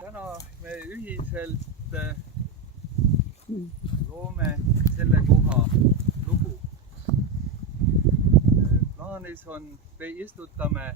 Täna me ühiselt loome selle koha lugu. Plaanis on, me istutame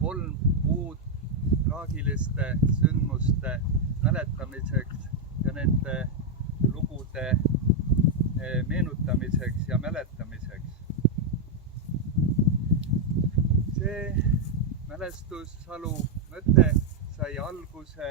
3 kuud traagiliste sündmuste mäletamiseks ja nende lugude meenutamiseks ja mäletamiseks. See mälestussalu mõte sai alguse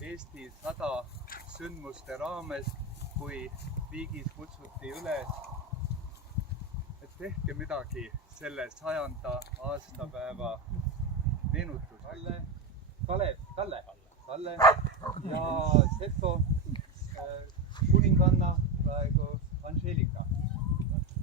Eesti 100 sündmuste raames, kui riigis kutsuti üles, et tehke midagi selle 100. aastapäeva meenutuseks. Kalle ja Seto kuninganna, praegu Angelika.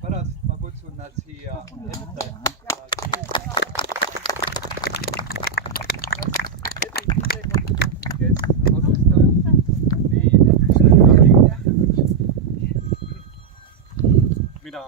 Pärast ma kutsun nad siia ette. Mina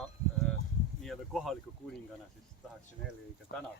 nii-öelda kohaliku kuningana siis tahaksin eelkõige tänada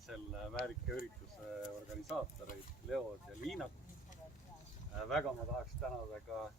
selle väärika ürituse organisaatoreid Leod ja Liinat. Väga ma tahaks tänada ka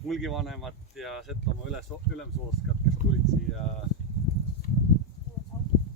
Mulgivanemat ja Setomaa Ülemsooskat, kes tulid siia,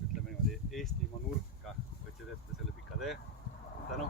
ütleme niimoodi, Eestimaa nurka, võtsid ette selle pika tee. Tänu.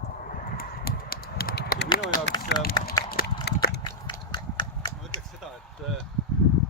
Ja minu jaoks ma ütleks seda, et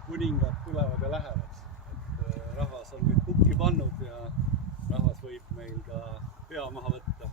kuningad tulevad ja lähevad. Et rahvas on nüüd pukki pannud ja rahvas võib meil ka pea maha võtta,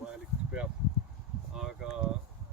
vajalikuks peab. Aga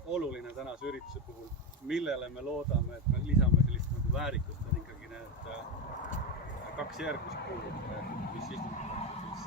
oluline tänase ürituse puhul, millele me loodame, et me lisame sellist nagu väärikust, on ikkagi need 2 järgmist kuud, mis istutakse siis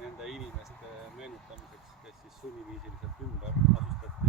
nende inimeste meenutamiseks, kes siis sunniviisiliselt ümber asustati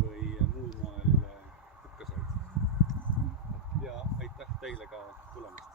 või muul moel hukka said. Ja aitäh teile ka tulemast.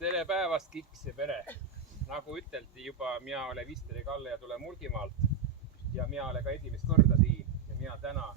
Tere päevast, Kiks ja pere! Nagu üteldi juba, mina olen Visteri Kalle ja tulen Mulgimaalt ja mina olen ka esimest korda siin ja mina täna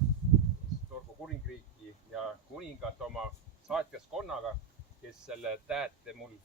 Torgu kuningriiki ja kuningat oma saatjaskonnaga, kes selle tähte mul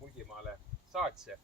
Mulgimaale saatse.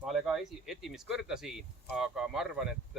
Ma olen ka esimest korda siin, aga ma arvan, et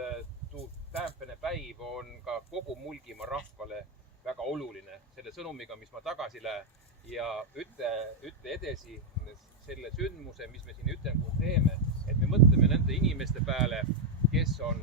tähtpäevane päiv on ka kogu Mulgimaa rahvale väga oluline selle sõnumiga, mis ma tagasi lähen ja ütle edasi selle sündmuse, mis me siin Ütenkuul teeme, et me mõtleme nende inimeste peale, kes on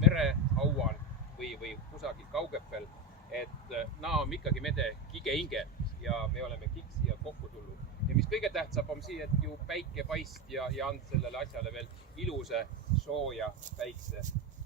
merehauan või kusagil kaugepel, et naam ikkagi mede kige inge ja me oleme kõik siia kokku tulnud. Ja mis kõige tähtsam on siia, et ju päike paist ja and sellele asjale veel iluse, sooja päikse,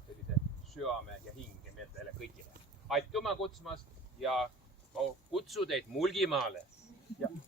sellise süame ja hinge meeltele kõigile. Aitüma kutsumast ja kutsu teid Mulgimaale.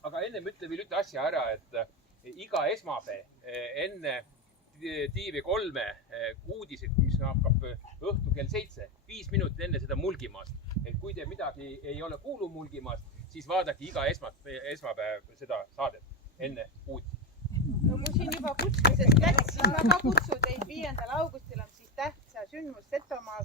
Aga ennem ütle veel ütle asja ära, et iga esmapäev enne TV3 uudised, mis hakkab õhtu kell 7, 5 minutit enne seda Mulgimaast. Et kui te midagi ei ole kuulu Mulgimaast, siis vaadake iga esmapäev seda saadet enne uudist. No mul siin juba kutsumisest läks, ma ka kutsu teid 5. augustil on siis tähtsa sündmus Setomaal.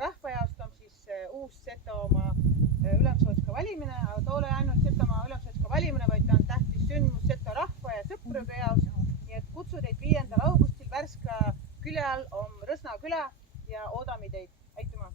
Rahvajaost on siis uus Setomaa Ülemsootska valimine, aga toole ainult Setomaa Ülemsootska valimine, vaid ta on tähtis sündmus Seto rahva ja sõprade jaoks. Nii et kutsu teid 5. augustil Värska küla all on Rõsna küla ja oodame teid. Aitüma!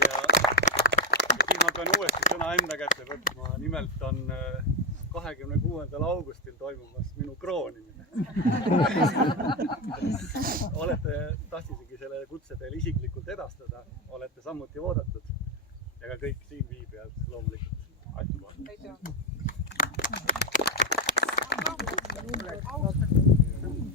Ja siin ma pean uuesti sõna enda kätte võtma. Nimelt on 26. augustil toimumas minu kroonimine. tahtsisegi selle kutse teile isiklikult edastada, olete samuti oodatud ja ka kõik siin viibijad loomulikult. Aitäh!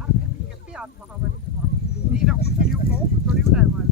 Ärge minge pead maha võtma, nii nagu siin juba oht oli üleval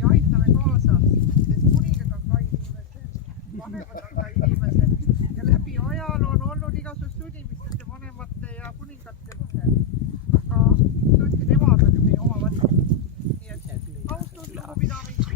ja aitame kaasa, sest kuningad on ka inimesed, vanemad on ka inimesed ja läbi ajaloo on olnud igasugust sõdimist vanemate ja kuningate vahel, aga tõesti nemad on ju meie oma vanemad. Nii et austus, lugupidamist,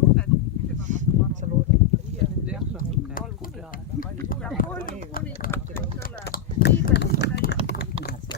tunnet, seda natuke arvab. Ja kolm kuningat selle liibelist täiesti.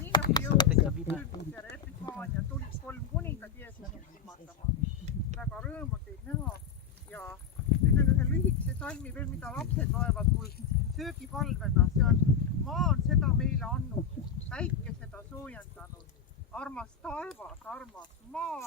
Nii nagu jõudis Sündmusjärje Epifaania, tulid kolm kuningat Jeesust ilmastama. Väga rõõm on teid näha ja ütlen ühe lühikese salmi veel, mida lapsed loevad mul söögipalvena. See on: maa on seda meile andnud, päike seda soojendanud. Armas taevas, armas maa,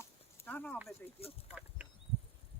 täname teid lõppaks.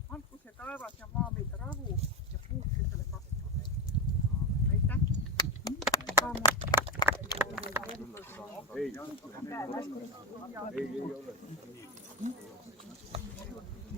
Andku see taevas ja maa meid rahu ja puhkusele kasvame. Aitäh!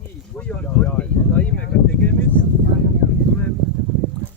Nii, kui on poti taimega tegemist, tuleb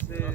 see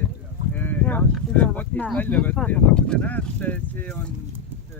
potist välja võtta ja nagu te näete, see on,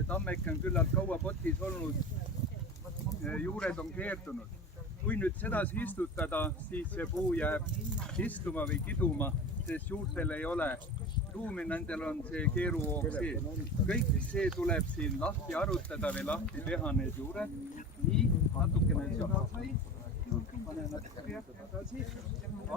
tammeke on küllalt kaua potis olnud, juured on keerdunud. Kui nüüd sedasi istutada, siis see puu jääb istuma või kiduma, sest juurtel ei ole ruumi, nendel on see keeruhoog sees. Kõik see tuleb siin lahti arutada või lahti teha need juured. Nii, natukene sama sai.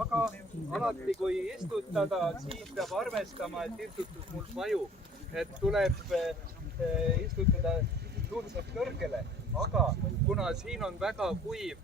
Aga alati kui istutada, siis peab arvestama, et istutus mul vajub. Et tuleb istutada suhteliselt kõrgele. Aga kuna siin on väga kuiv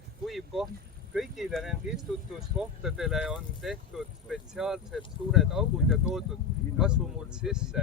koht, kõigile nende istutuskohtadele on tehtud spetsiaalselt suured augud ja toodud kasvumuld sisse,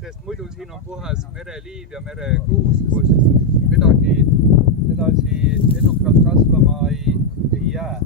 sest muidu siin on puhas mereliiv ja merekruus, kus midagi edasi edukalt kasvama ei jää.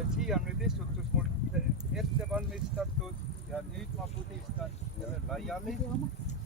Et siia on nüüd istutus mul ette valmistatud ja nüüd ma pudistan selle laiali.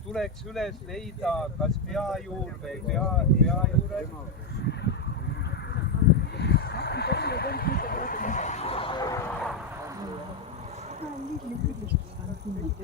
Tuleks üles leida kas peajuur või peajuured.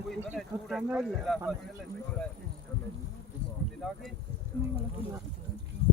Kui mõned juured lahti lähevad, sellest ei ole midagi.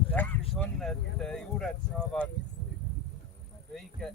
Tähtis on, et juured saavad õige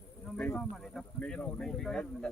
eluruumi kätte.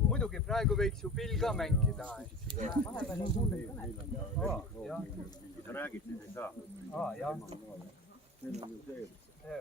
Muidugi praegu võiks ju pill ka mängida. Mida räägid, siis ei saa.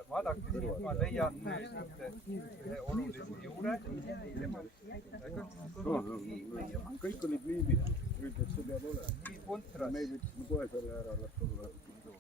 Vaadake, siis ma leian ühe olulise juure. Kõik olid liibid, nüüd et see peab olema. Nii puntras. Meil ütlesime kohe selle ära, las olla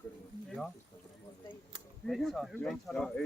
kõrval. Jah. Täitsa rohkem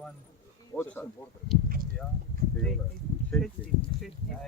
on. Otsad. Jah. Ei ole.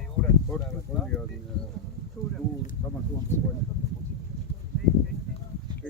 Juured Porto tulevad kolli on sama suur kui kolli.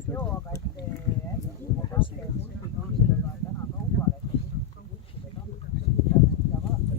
Joo, aga et äkki laske multikultuuridega täna kaubale, siis kutsida ja vaadata,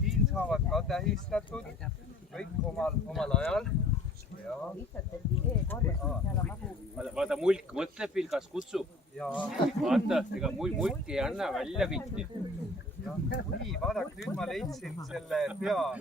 siin saavad ka tähistatud kõik omal ajal. Vaata, mulk mõtleb, vilgas kutsub. Vaata, ega mulk ei anna välja kõiki. Nii, vaadake, nüüd ma leidsin selle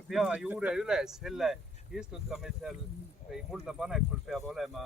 peajuure üles, selle istutamisel või mulda panekul peab olema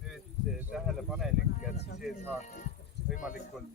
nüüd tähelepanelik, et see saab võimalikult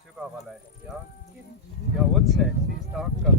sügavale ja otse, siis ta hakkab.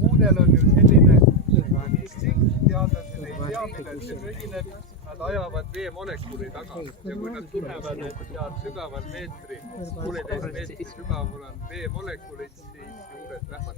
Puudel on ju selline instinkt, teadlased ei tea, millel see põhineb, nad ajavad veemolekuli taga ja kui nad tunnevad, et seal sügaval meetri, 1,5 meetri sügaval on veemolekulid, siis juured lähevad.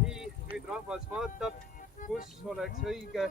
Nii, nüüd rahvas vaatab, kus oleks õige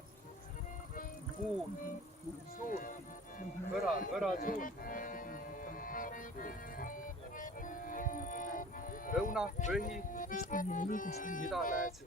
puu suund, võra suund. Lõuna, põhi, ida-lääs,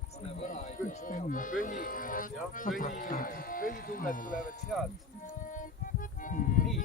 põhituuled tulevad sealt. Nii,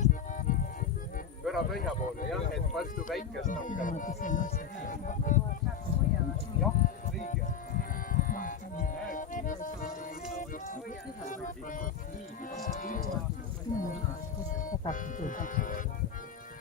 põhja poole, jah, et vastu päikest hakkab. jah, õige.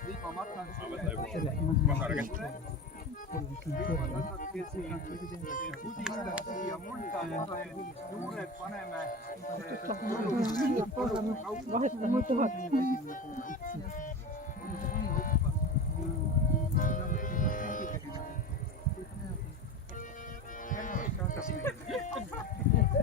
Liiva matas pudistab siia mulda ja juured paneme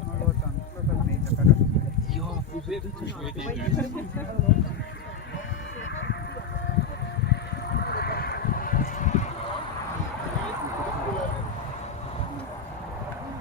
ma loodan meile pärast.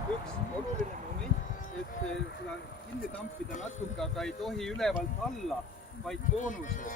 Üks oluline moment, et seda kinni tampida natuke, aga ei tohi ülevalt alla, vaid boonuses.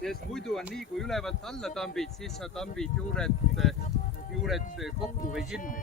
Sest muidu on nii, kui ülevalt alla tambid, siis sa tambid juured kokku või kinni.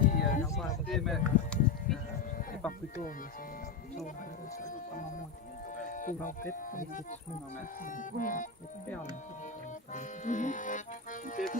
Nii, ja siis teeme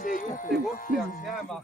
see juhte koht peaks jääma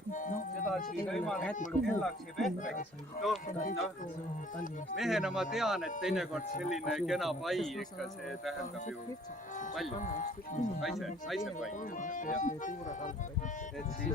sedasi võimalikult kellaks ja pehmeks. Mehena ma tean, et teinekord selline kena pai ikka see tähendab ju palju. Naise pai. Et siis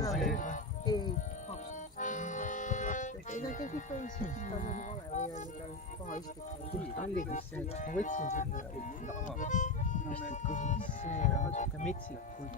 metsikult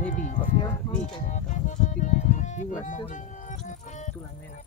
leviv juured maal tuleb meile.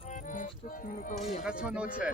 kas on otse?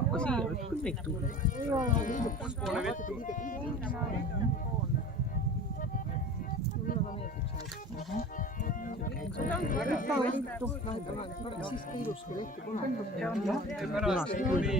Aga siia võib küll neid tulla. Kus poole vettu? Siiski ilusti lehti punastab. Pärast tuli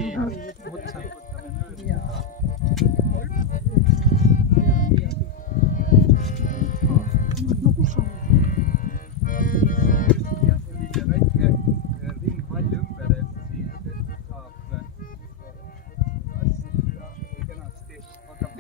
otsa.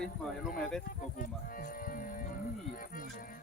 vihma ja lumevett koguma. Nii,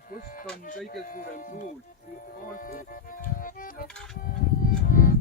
kust on kõige suurem tuul? Siitpoolt.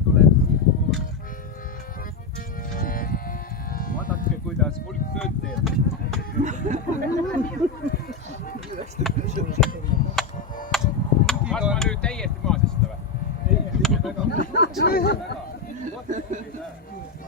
Tuleb siitpoolt. Vaadake, kuidas hulk tööd teeb. Kas ma nüüd täiesti maas istuda või?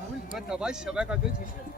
Hulk võtab asja väga tõsiselt.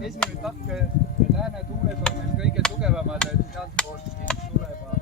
Esimene takk lääne tuules on meil kõige tugevamad, et sealt poolt siis tulevad.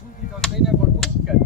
Kuldid on teinekord uhked,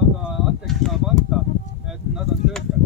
aga andeks saab anda, et nad on töökad.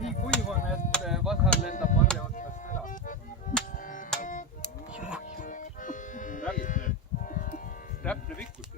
Nii kuiv on, et vasar lendab varre otsast ära. Täpne pikkus.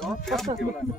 Jah, peabki olema.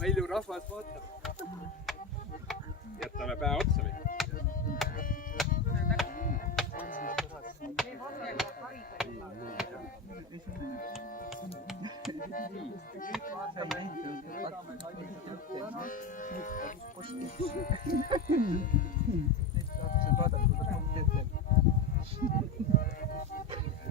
Meil ju rahvas vaatab. Jätame pää otsa või?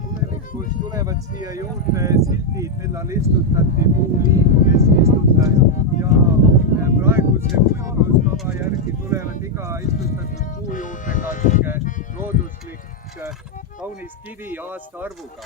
Tulevikus tulevad siia juurde sildid, millal istutati puuliik, kes istutas ja praeguse kujunduskava järgi tulevad iga istutatud puu juurde ka looduslik kaunis kivi aastaarvuga.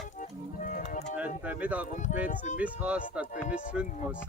Et mida konkreetselt, mis aastat või mis sündmust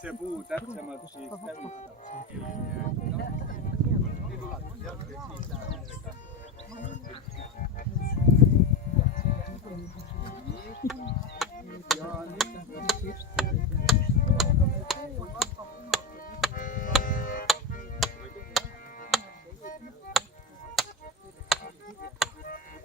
see puu täpsemalt siis tähistab.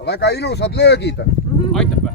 Väga ilusad löögid. Aitab või?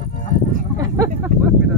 Vot mida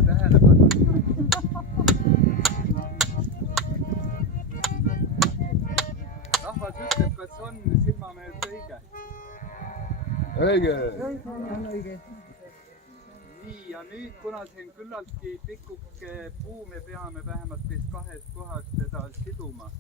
nii, ja nüüd, kuna see on küllaltki pikuke puu, me peame vähemalt vist 2 kohast teda siduma.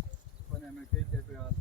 Paneme kõigepealt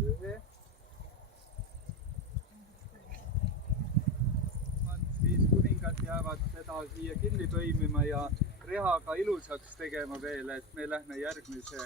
ühe. Siis kuningad jäävad seda siia kinni põimima ja rehaga ilusaks tegema veel, et me lähme järgmise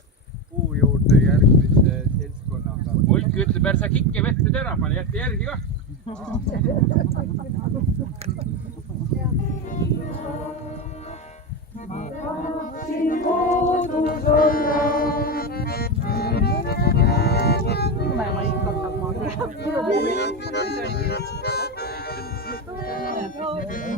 puu juurde järgmise seltskonnaga. Mulk ütleb, ärsa kikke vette ära, pane jätta järgi ka.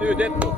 Töö tehtud.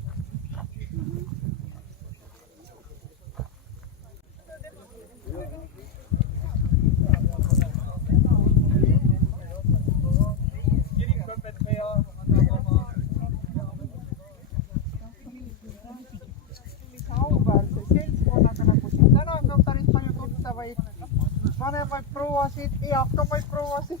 Vanemaid prouasid, eakamaid prouasid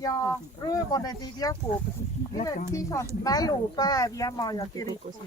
ja rõõm on, et neid jagub. Nimelt siis on mälupäev Jämaja kirikus.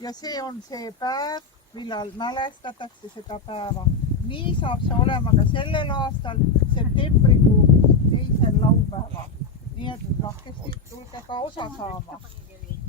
Ja see on see päev, millal mälestatakse seda päeva. Nii saab see olema ka sellel aastal septembrikuu 2. laupäeva. Nii et lahkesti tulge ka osa saama.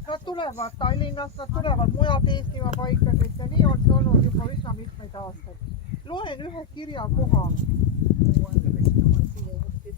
Nad tulevad Tallinnast, nad tulevad mujalt Eestimaa paikadest ja nii on see olnud juba üsna mitmeid aastaid. Loen ühe kirjakoha.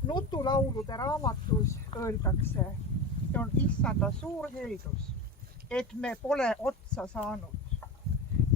Nutulaulude raamatus öeldakse, see on issanda suur heldus, et me pole otsa saanud,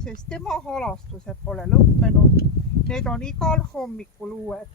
sest tema halastused pole lõppenud, need on igal hommikul uued.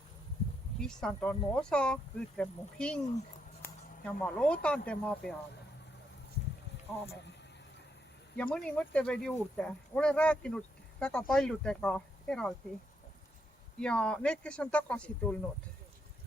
Issand on mu osa, ütleb mu hing ja ma loodan tema peale. Aamen. Ja mõni mõte veel juurde. Olen rääkinud väga paljudega eraldi. Ja need, kes on tagasi tulnud,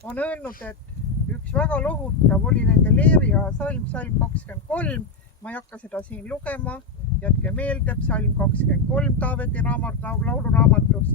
on öelnud, et üks väga lohutav oli nende Leeria salm 23. Ma ei hakka seda siin lugema. Jätke meelde, salm 23 Taaveti lauluraamatust.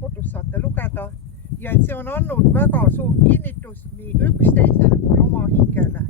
Kodus saate lugeda. Ja et see on andnud väga suurt kinnitust nii üksteisele kui oma hingele.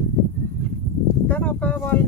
Tänapäeval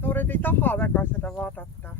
noored ei taha väga seda vaadata,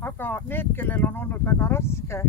aga need, kellel on olnud väga raske,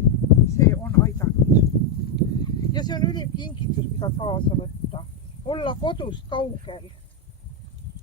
see on aidanud. Ja see on ülikingitus, mida kaasa võtta. Olla kodust kaugel.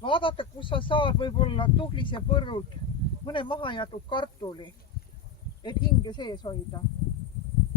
Vaadata, kus sa saad võib-olla tuhlise põrrult mõne mahajätud kartuli, et hinge sees hoida.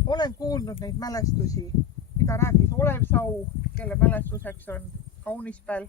Olen kuulnud neid mälestusi, mida rääkis Olev Sau, kelle mälestuseks on Kaunispäel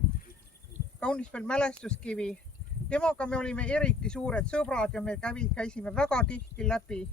mälestuskivi. Temaga me olime eriti suured sõbrad ja me käisime väga tihti läbi.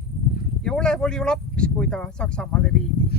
Ja Olev oli ju laps, kui ta Saksamaale viidi.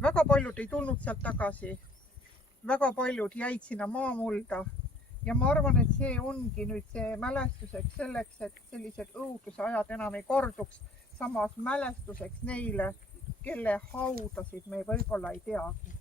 Väga paljud ei tulnud sealt tagasi. Väga paljud jäid sinna maamulda. Ja ma arvan, et see ongi nüüd see mälestuseks selleks, et sellised õuduse ajad enam ei korduks. Samas mälestuseks neile, kelle haudasid me võib-olla ei teagi.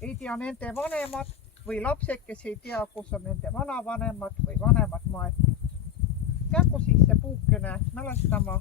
Ei tea nende vanemad või lapsed, kes ei tea, kus on nende vanavanemad või vanemad maetud. Jäägu siis see puukene mälestama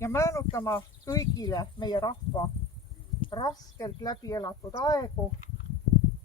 ja määnutama kõigile meie rahva raskelt läbi elatud aegu.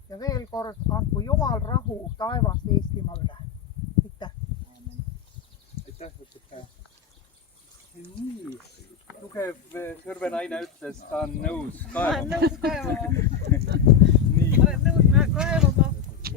Ja veel kord andku Jumal rahu taevast Eestimaa üle. Aitäh! Aitäh, õpetaja! Nii, tugev sõrvenaine ütles, ta on nõus kaevama. Ma olen nõus kaevama. Ma olen nõus kaevama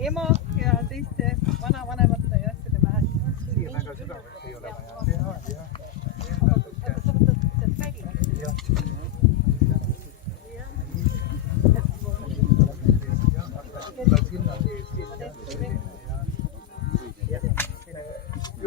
ema ja teiste vanavanemate ja asjade vähe. Siia väga südameks ei ole vaja teha. Aga sa võtad sealt välja.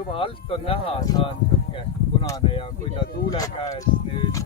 juba alt on näha, ta on siuke punane ja kui ta tuule käes nüüd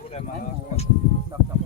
tulema hakkab.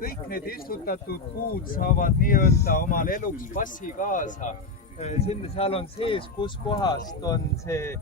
Kõik need istutatud puud saavad nii-öelda omal eluks passi kaasa. Seal on sees, kus kohast on see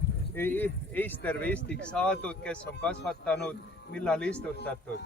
eister või istik saadud, kes on kasvatanud, millal istutatud.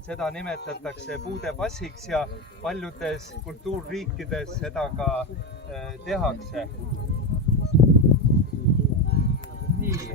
Seda nimetatakse puude passiks ja paljudes kultuurriikides seda ka tehakse. Nii.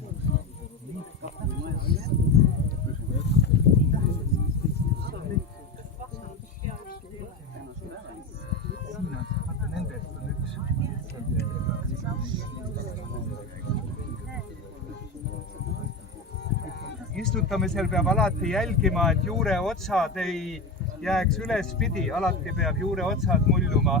Istutamisel peab alati jälgima, et juure otsad ei jääks ülespidi, alati peab juure otsad mulluma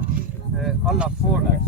allapoole.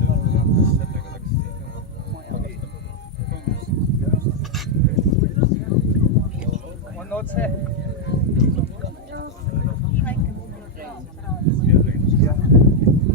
On otse?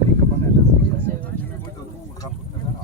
Ikka paneme, muidu tuul raputab ära.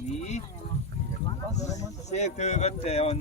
Nii. See töövõte on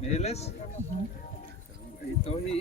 meeles. Ei tohi.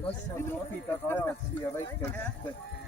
Kas sa abi taga ajad siia väikest?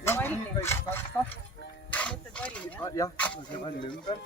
Jah, nüüd võiks kasta. Jah, see valli ümber.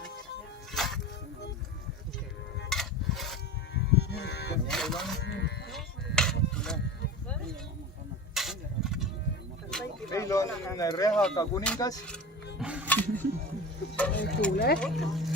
Meil on rehaga kuningas.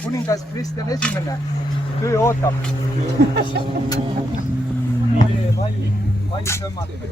Kuningas Kristjan Esimene. Töö ootab. Vall tõmmata ümber.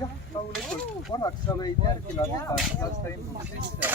Jah, rahulikult. Korraks sa võid järgi lasta imbuks sisse.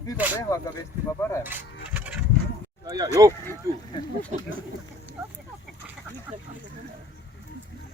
Nüüd on rehaga vist juba parem.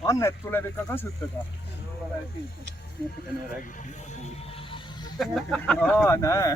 Annet tuleb ikka kasutada. Näe.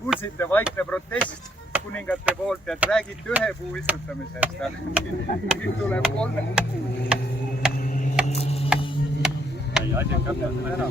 Kuulsite vaikne protest kuningate poolt, et räägite ühe puu istutamisest. Nüüd tuleb 3. Ei, asjad kapjad ära.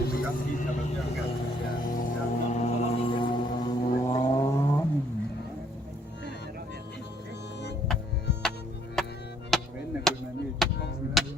Enne kui me nüüd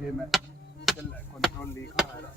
teeme selle kontrolli ka ära.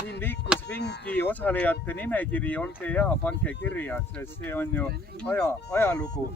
Siin liikus ringi osalejate nimekiri, olge hea, pange kirja, sest see on ju ajalugu.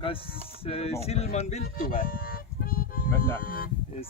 Kas silm on viltu või?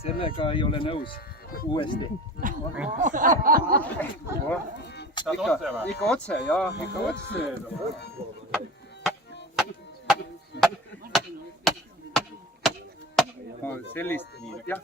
Sellega ei ole nõus. Uuesti. Ikka otse, jah, ikka otse. Sellist, jah,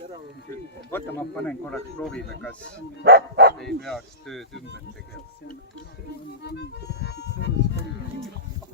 võtta ma panen korraks proovime, kas ei peaks tööd ümber tegema.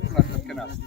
Ulatad kenasti.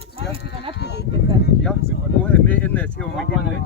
Jah, kohe enne seome kinni.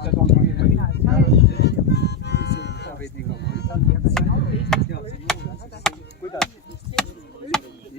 Kuidas?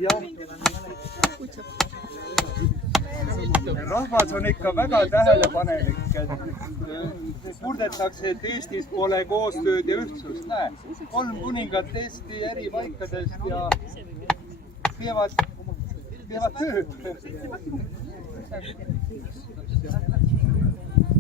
Jah. Rahvas on ikka väga tähelepanelik. Kurdetakse, et Eestis pole koostööd ja ühtsust. Näe, 3 kuningat Eesti eri paikadest ja teevad tööd.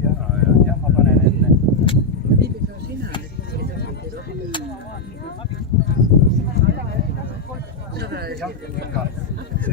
Jah, ma panen enne.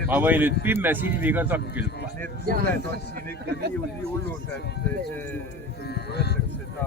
Ma võin nüüd pimme silmi ka takkilma. Need tuuled on siin ikka nii hullud, et öeldakse, ta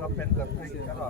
napendab kõik ära.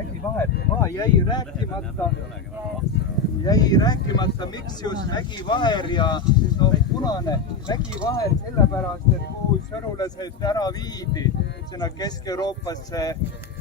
Äkki vahet, maa jäi rääkimata. jäi rääkimata, miks just Mägivaher ja no, punane Mägivaher, sellepärast, et kuhu sõrulased ära viidi sinna Kesk-Euroopasse,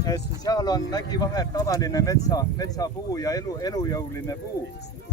et seal on Mägivaher tavaline metsapuu ja elujõuline puu.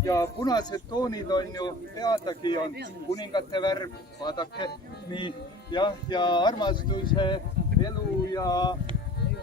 Ja punased toonid on ju teadagi, on kuningate värv, vaadake, nii, ja armastuse, elu ja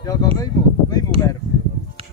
ka võimu värv.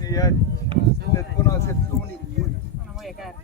Nii et need punased toonid. Anna mulle käär.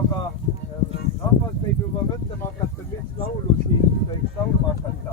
Aga rahvas võib juba mõtlema hakata, mis laulu siin võiks laulma hakata.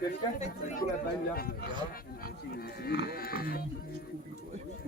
Selge, tuleb välja.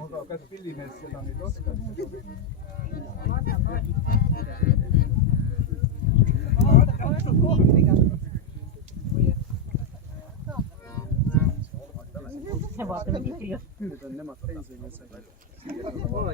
Aga kas pillimees seda nüüd oskab?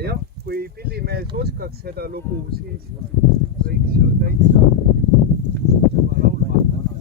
Jah, kui pillimees oskaks seda lugu, siis võiks ju täitsa juba laulma hakata.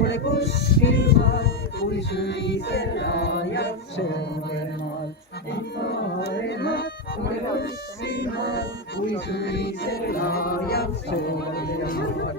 Ole kuskil maal, kui sügisel ajab Soomemaal. Ei maailmal, ole kuskil maal, kui sügisel ajab Soomemaal.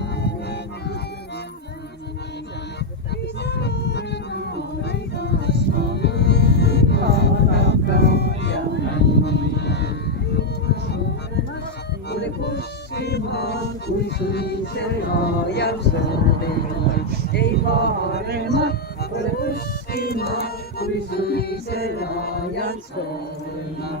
Ole kuskil maal, kui sügisel ajab Soomemaal. Ei maailmal, ole kuskil maal, kui sügisel ajab Soomemaal.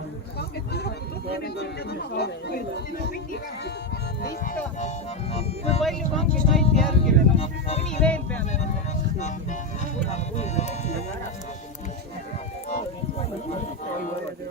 Kui palju kangis naisi järgi veel on? Mõni veel peale nende?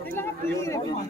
See läheb kiiremini.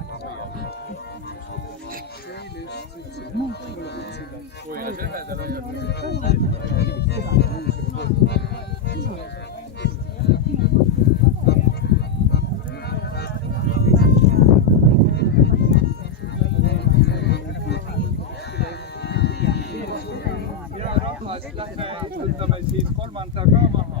Võtame siis kolmanda ka maha.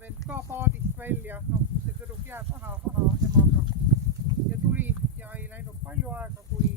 Vend ka paadist välja, see tüdruk jääb vana emaga ja tuli ja ei läinud palju aega, kui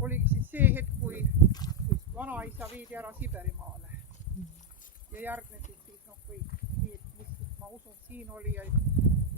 oligi siis see hetk, kui vanaisa viidi ära Siberimaale ja järgnesid siis kõik need, mis ma usun siin oli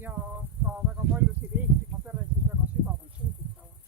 ja ka väga paljusid Eestimaa peresid väga sügavalt puudutavad.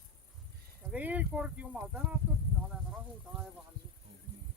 Ja veel kord Jumal tänatud, me oleme rahu taeva all.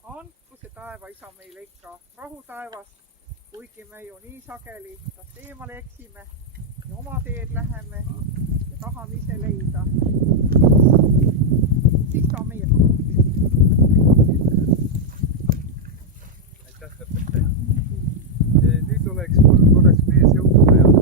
Andku see taeva isa meile ikka rahu taevas, kuigi me ju nii sageli tast eemale eksime ja oma teed läheme ja tahame ise leida. Siis ka meie tuleb. Aitäh, õpetaja. Nüüd oleks mul korraks mees jõudu peal.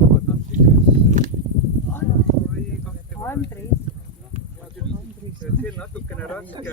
Vabatahtlikus. Andris. See on natukene raske.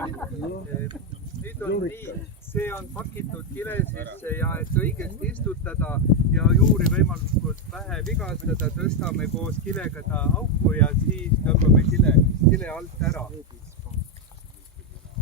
Nüüd on nii, see on pakitud kile sisse ja et õigesti istutada ja juuri võimalikult vähe vigastada, tõstame koos kilega ta auku ja siis tõmbame kile alt ära.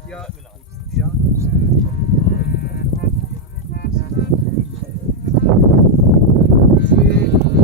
Ja see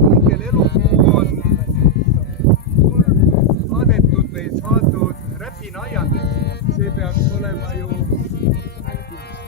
õigel elupuu on saadetud või saadud räpinaiandist. See peaks olema ju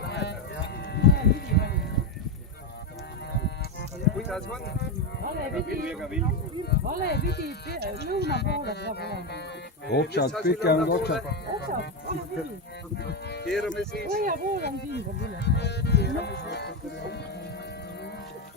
lähedal. otsas on. Vilmiga vilm. valepidi lõuna poole peab olema. Otsad, pikemad otsad. Otsad, valepidi. Keerame siis. Põhja pool on siin veel üles.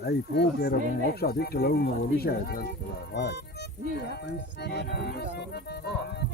Ei, puu keerab oma otsad ikka lõuna pool ise, sealt tuleb aeg. Nii jah.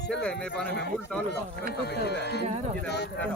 Selle me paneme mulda alla, võtame kile alt ära.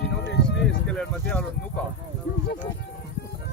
Siin oli üks mees, kellel ma tean on nuga.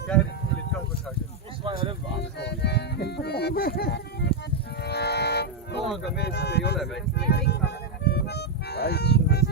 Käärid tulid ka kusagil. Kus vaja lõmba? Noaga meest ei ole väike.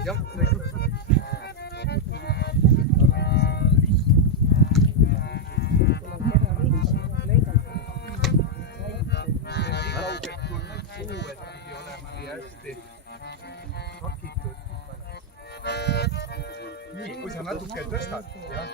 Jah, kui sa natuke tõstad, jah.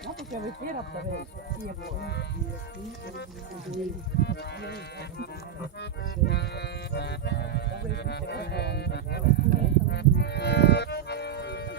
Natuke võib keerata veel siia poole.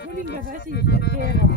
Kuninga väsi keerab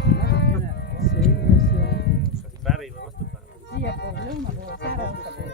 siia poole, lõuna poole, säärata poole.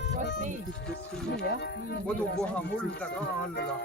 Nii jah. Kodukoha mulda ka alla.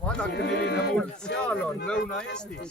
Vaadake, milline muld seal on, Lõuna-Eestis.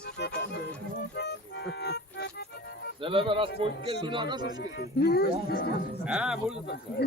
Sellepärast muld kell nina kasuski. Muld on see.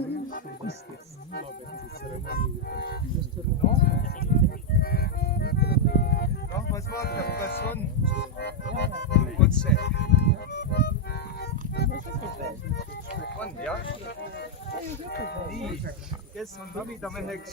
Rahvas vaatab, kas on otse. On, jah? Nii, kes on abidameheks?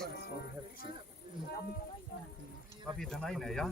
Abida naine, jah?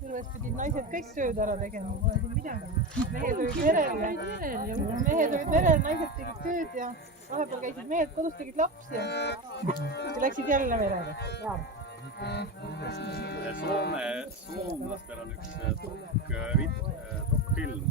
Sellest pidid naised kõik tööd ära tegema, pole siin midagi. Mehed olid merel, naised tegid tööd ja vahepeal käisid mehed kodus, tegid lapsi ja läksid jälle merele. Soomlastel on üks dokfilm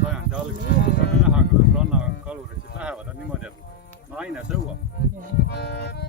sajandi alguses, kus on näha, kuidas rannakalurid siis lähevad, on niimoodi, et naine sõuab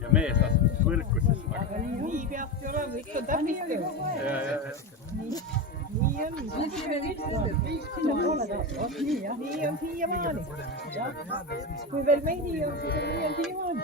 ja mees laseb võrku siis seda. Nii peabki olema, kõik on täppistöö. Nii on. Nii on siiamaani. Kui veel mehi on, siis nii on siiamaani.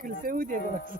Küll sõudjad oleks.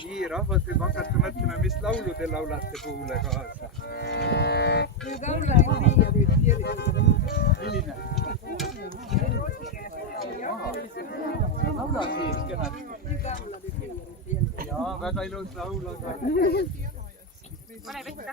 Nii, rahvas võib hakata mõtlema, mis laulu te laulate puhule kaasa. Milline? Laula siis kenasti. Jaa, väga ilus laul, aga... Pane pihta.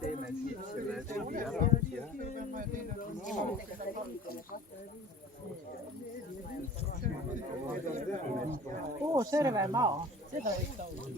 Teeme siit selle teine ära. Sõrvemaa, seda võiks laulda.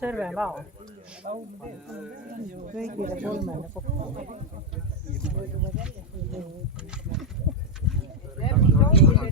Sõrvemaa. Kõigile kolmele kokku.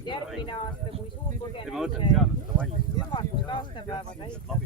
Järgmine aasta, kui suurkogemise ümardust aastapäeva tähistab.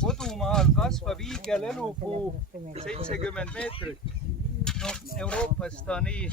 Kodumaal kasvab hiigel elupuu 70 meetrit. No, Euroopas ta nii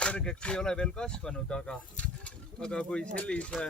kõrgeks ei ole veel kasvanud, aga kui sellise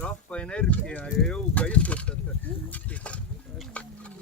rahva energia ja jõuga istutatakse, siis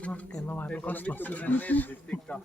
mitukümmend meetrit ikka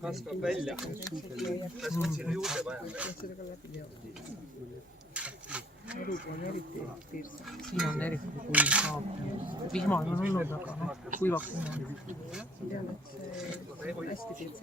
kasvab välja. Kas on sinna juurde vaja? Siin on eriti kuiv saab. Vihmad on olnud, aga kuivaks on. Hästi pitsaks.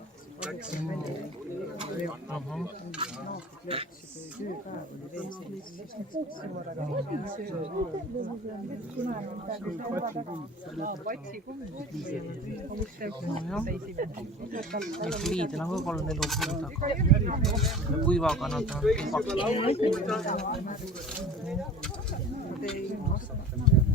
Liidel on ka 3 elupuud, aga kuivaga nad on kuivaks.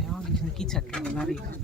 Ja siis need kitsekad on värikas.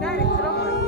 Vääriks rahvalt.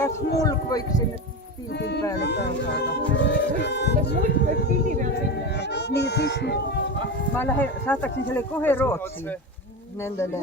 Kas mulk võiks sinne pildi peale ka saada? Kas mulk võib pildi peal sinna? Nii, siis ma saadaksin selle kohe Rootsi nendele.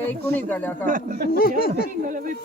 Ei kuningale, aga...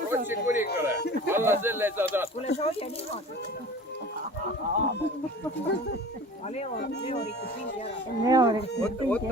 Rootsi kuningale, alla selle sa saad. Kuule, sa hoia niimoodi. Leo rikkus pildi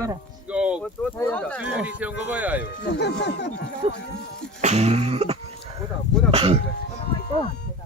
ära. Küünisi on ka vaja ju.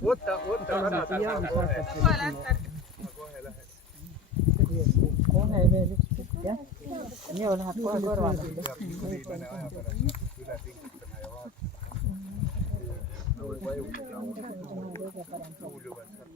Võta ära täna kohe. Kohe lähed. Kohe veel üks tükk, jah? Leo läheb kohe kõrvale. Viimane aja pärast üle pingutama ja vaatama. Tuul juvel saab.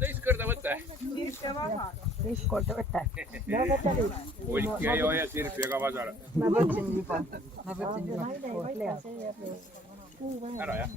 Teist korda võte. Teist korda võtta. Ulk ei hoia sirpi ega vasara. Ma võtsin juba. Ära jah.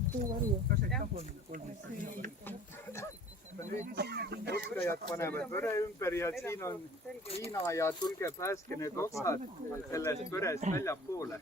Oskajad panevad võre ümber ja siin on Liina ja tulge pääske need oksad sellest võrest väljapoole.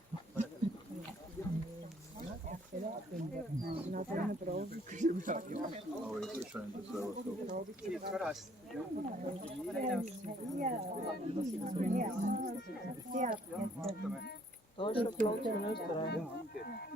Siit pärast.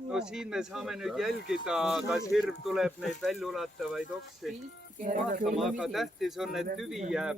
No siin me saame nüüd jälgida, kas hirv tuleb neid väljaulatavaid oksi vaatama, aga tähtis on, et tüvi jääb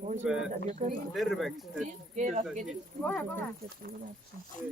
terveks.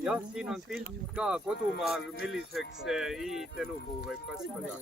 Jah, siin on pilt ka kodumaal, milliseks hiidelupuu võib kasvada.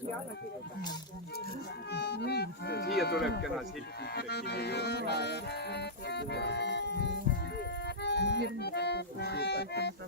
Siia tuleb kena silt kivi juurde. Tõmba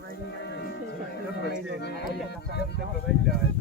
välja, et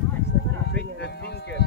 kõik need pinged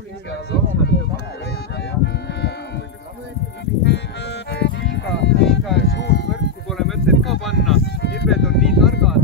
oksad tõmmata välja. Liiga suurt võrku pole mõtet ka panna. Hirved on nii targad,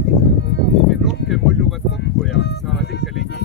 kuumid rohkem muljuvad kokku ja saavad ikka ligi.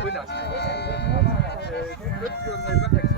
Kuidas? Võrku on meil väheks.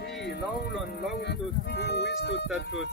Nii, laul on lauldud, puu istutatud.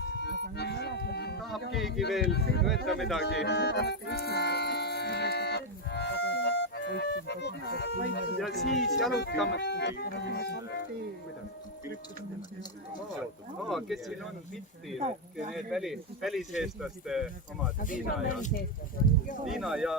Tahab keegi veel öelda midagi? Ja siis jalutame. Kes siin on pilti? Need väliseestlaste omad, Liina ja...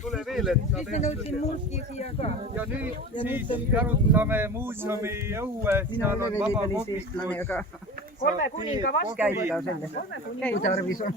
Tule veel, et saab ja nüüd siis jalutame muuseumi õue, seal on vaba kohvikud. 3 kuninga vastu. Käib tarvis on.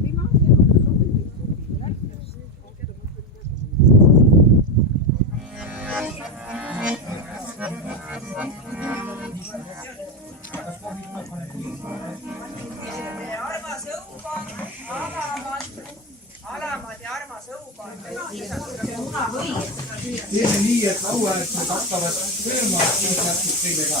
Teeme nii, et lauaäärsed hakkavad sööma, siis jätkub teile ka.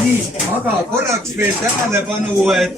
Nii, aga korraks veel tähelepanu, et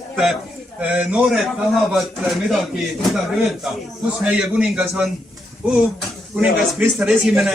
noored tahavad midagi öelda. Kus meie kuningas on? Kuningas Krister Esimene,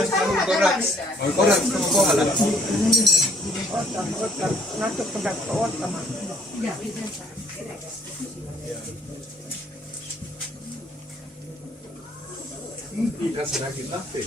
korraks oma kohale. Natuke peab ootama. Kas sa räägid lahti?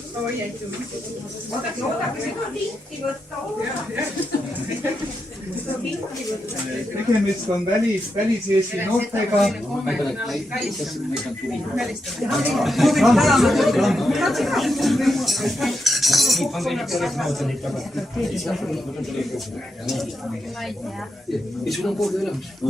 Tegemist on väliseesti noortega.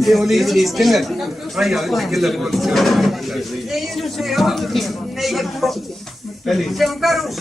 See oli siis kellele see on karus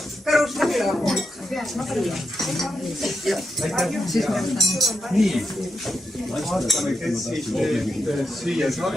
nii, vaatame, kes siis süüa saab.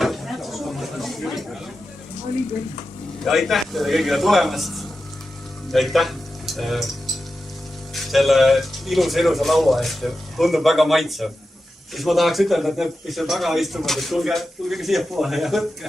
Ja aitäh teile kõigile tulemast. Ja aitäh selle ilusa laua eest. Tundub väga maitsev. Siis ma tahaks ütelda, et need, mis on taga istuvad, et tulge ka siia poole ja võtke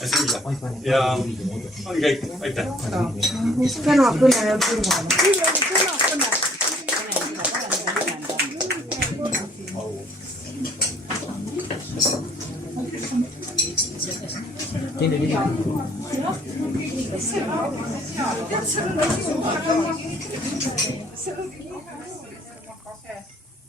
süüa. Ja ongi kõik. Aitäh. täna kõne ja turvama.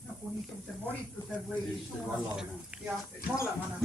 nagu niisugusel volitusel või vallavanem.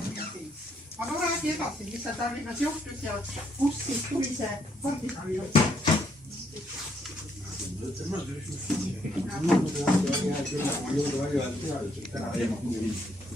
Aga räägi edasi, mis sa Tallinnas juhtus ja kust siis tuli see kardinali jutt?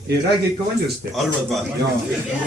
Ei räägi ikka valjusti. Arvad või?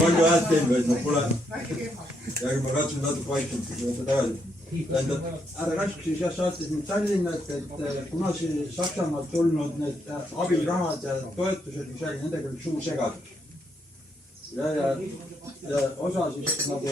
Palju häält teinud või? No pole. Ja ma katsun natuke vaikselt, kui võtta tagasi. Härra Kask siis jah saatis mind Tallinna, et kunagi Saksamaalt tulnud need abirahad ja toetused, mis oli, nendega oli suur segadus. Ja osa siis nagu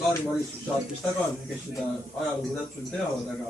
Laari valitsus saatis tagasi, kes seda ajalugu täpselt teavad, aga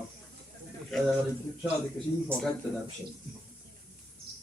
saada ikka see info kätte täpselt.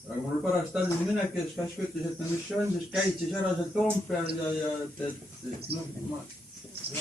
Aga mul pärast Tallinna minekes Kask ütles, et mis see on, siis käid siis ära seal Toompeal ja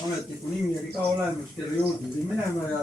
ametniku nimi oli ka olemas, kelle juurde pidi minema ja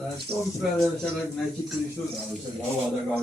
lähed Toompeale ja seal näitsid tuli suda selle laua taga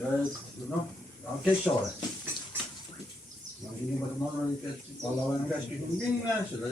ja noh, kes sa oled? Ma niimoodi ma arvan, et vallavanem käskis minna, selle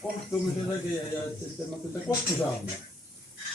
kohtumise tegi ja et tema teda kokku saama.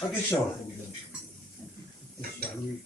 Aga kes sa oled?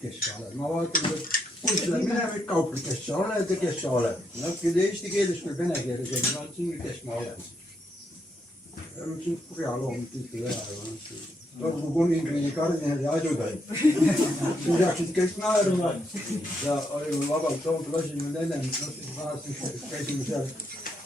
Kes sa oled? Ma vaatan, et kui sa lähed minema, et kauplik, kes sa oled ja kes sa oled. No küll eesti keeles, küll vene keeles, ma vaatasin, kes ma olen. Ja ma siin realoomid tihti ära. Torgu kuningriigi kardinali ajutäid. Siin saaksid kõik naeruma ja oli mul vabalt Toompe lasime enne, käisime seal,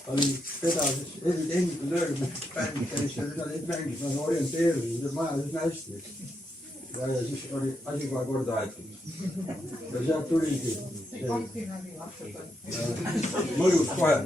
oli pedases eritehniku tööl, bänd käis seal, neid mängis, ma orienteerusin, see majas üsna hästi. Ja siis oli asi kohe korda aetud. Ja sealt tuligi mõjus kohe.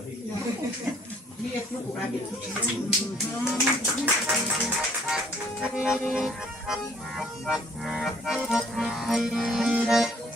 Nii et lugu räägib.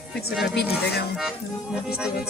Kõik sa pead pildi tegema. Nad istuvad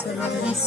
seal ees.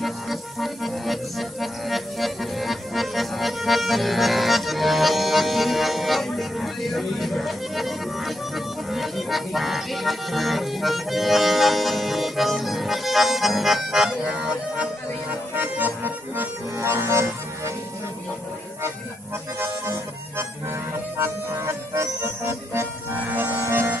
Thank you.